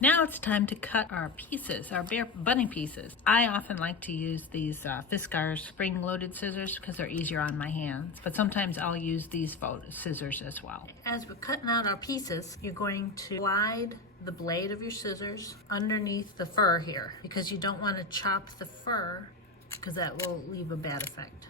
Now it's time to cut our pieces, our bear bunny pieces. I often like to use these Fiskars spring-loaded scissors because they're easier on my hands, but sometimes I'll use these scissors as well. As we're cutting out our pieces, you're going to slide the blade of your scissors underneath the fur here because you don't want to chop the fur because that will leave a bad effect.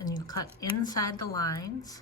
And you cut inside the lines.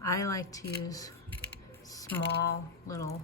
I like to use small little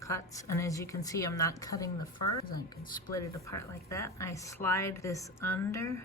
cuts, and as you can see, I'm not cutting the fur because I can split it apart like that. I slide this under.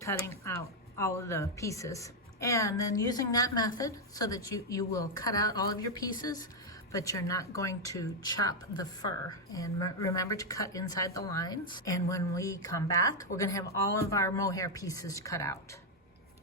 Cutting out all of the pieces. And then using that method so that you will cut out all of your pieces, but you're not going to chop the fur. And remember to cut inside the lines. And when we come back, we're gonna have all of our mohair pieces cut out.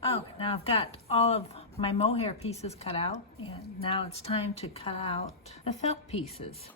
Oh, now I've got all of my mohair pieces cut out, and now it's time to cut out the felt pieces.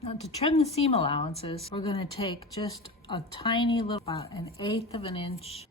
Now to trim the seam allowances, we're going to take just a tiny little, about 1/8 of an inch.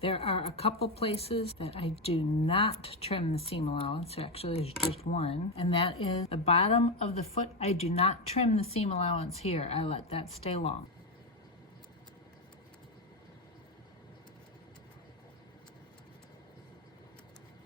There are a couple places that I do not trim the seam allowance. Actually, there's just one, and that is the bottom of the foot. I do not trim the seam allowance here. I let that stay long.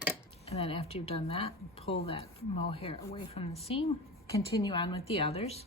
And then after you've done that, pull that mohair away from the seam. Continue on with the others.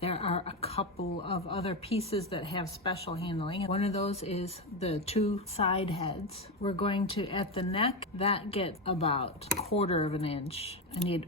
There are a couple of other pieces that have special handling. One of those is the 2 side heads. We're going to, at the neck, that get about 1/4 of an inch.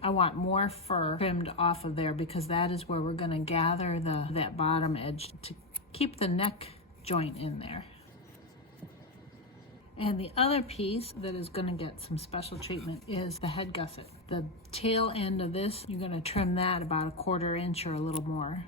I want more fur trimmed off of there because that is where we're gonna gather that bottom edge to keep the neck joint in there. And the other piece that is going to get some special treatment is the head gusset. The tail end of this, you're going to trim that about 1/4 inch or a little more.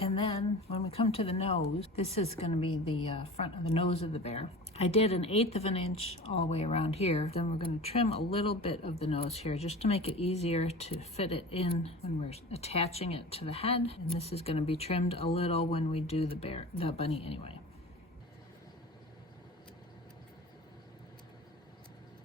And then when we come to the nose, this is going to be the front of the nose of the bear. I did 1/8 of an inch all the way around here. Then we're going to trim a little bit of the nose here just to make it easier to fit it in when we're attaching it to the head. And this is going to be trimmed a little when we do the bunny anyway.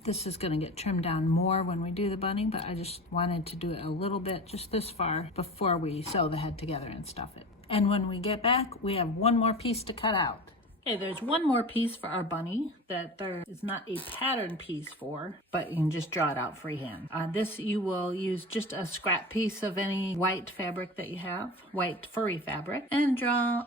This is going to get trimmed down more when we do the bunny, but I just wanted to do it a little bit, just this far, before we sew the head together and stuff it. And when we get back, we have one more piece to cut out. Okay, there's one more piece for our bunny that there is not a pattern piece for, but you can just draw it out freehand. This you will use just a scrap piece of any white fabric that you have, white furry fabric, and draw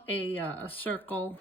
a circle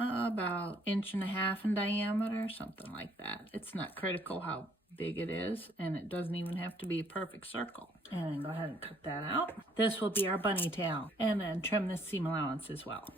about 1.5 inches in diameter, something like that. It's not critical how big it is, and it doesn't even have to be a perfect circle. And go ahead and cut that out. This will be our bunny tail, and then trim the seam allowance as well.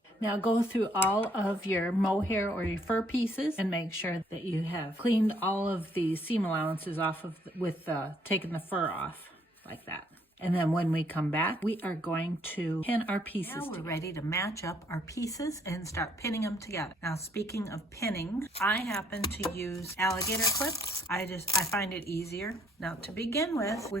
Now go through all of your mohair or your fur pieces and make sure that you have cleaned all of the seam allowances off of with taking the fur off like that. And then when we come back, we are going to pin our pieces together. Now we're ready to match up our pieces and start pinning them together. Now, speaking of pinning, I happen to use alligator clips. I find it easier. Now, to begin with, we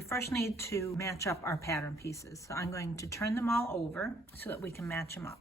first need to match up our pattern pieces. So I'm going to turn them all over so that we can match them up.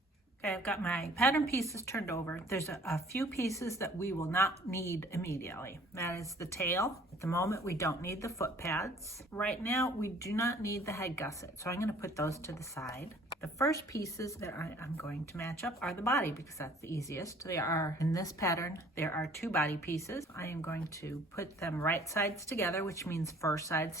Okay, I've got my pattern pieces turned over. There's a few pieces that we will not need immediately. That is the tail. At the moment, we don't need the foot pads. Right now, we do not need the head gusset, so I'm going to put those to the side. The first pieces that I'm going to match up are the body because that's the easiest. They are, in this pattern, there are 2 body pieces. I am going to put them right sides together, which means fur sides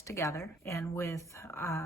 together. And with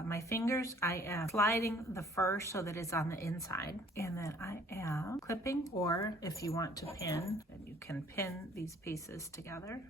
my fingers, I am sliding the fur so that it's on the inside. And then I am clipping, or if you want to pin, then you can pin these pieces together.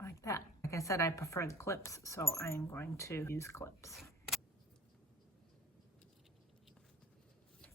Like that. Like I said, I prefer the clips, so I am going to use clips.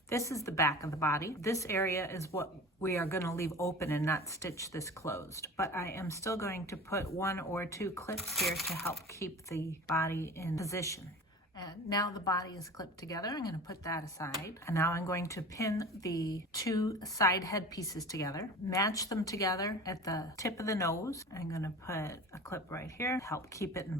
This is the back of the body. This area is what we are going to leave open and not stitch this closed. But I am still going to put 1 or 2 clips here to help keep the body in position. And now the body is clipped together. I'm going to put that aside. And now I'm going to pin the 2 side head pieces together, match them together at the tip of the nose. I'm going to put a clip right here to help keep it in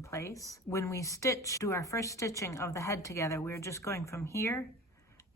place. When we do our first stitching of the head together, we're just going from here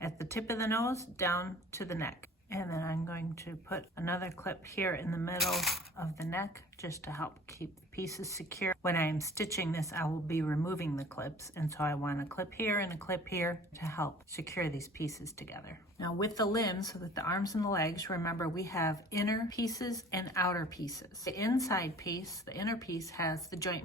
at the tip of the nose down to the neck. And then I'm going to put another clip here in the middle of the neck just to help keep the pieces secure. When I am stitching this, I will be removing the clips, and so I want a clip here and a clip here to help secure these pieces together. Now with the limbs, so with the arms and the legs, remember we have inner pieces and outer pieces. The inside piece, the inner piece, has the joint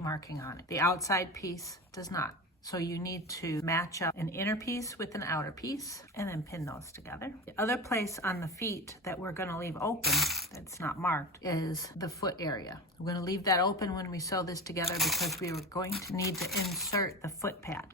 marking on it. The outside piece does not. So you need to match up an inner piece with an outer piece and then pin those together. The other place on the feet that we're going to leave open that's not marked is the foot area. We're going to leave that open when we sew this together because we are going to need to insert the foot pad.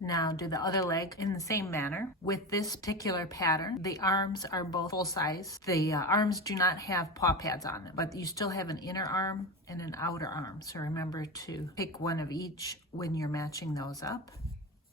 Now do the other leg in the same manner. With this particular pattern, the arms are both full size. The arms do not have paw pads on them, but you still have an inner arm and an outer arm. So remember to pick one of each when you're matching those up,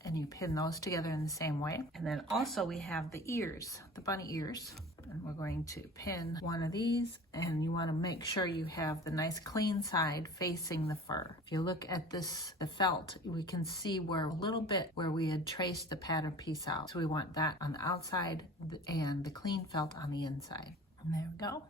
and you pin those together in the same way. And then also we have the ears, the bunny ears. And we're going to pin one of these, and you want to make sure you have the nice clean side facing the fur. If you look at this, the felt, we can see where a little bit where we had traced the pattern piece out. So we want that on the outside and the clean felt on the inside. And there we go.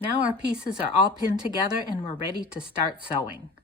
Now our pieces are all pinned together and we're ready to start sewing.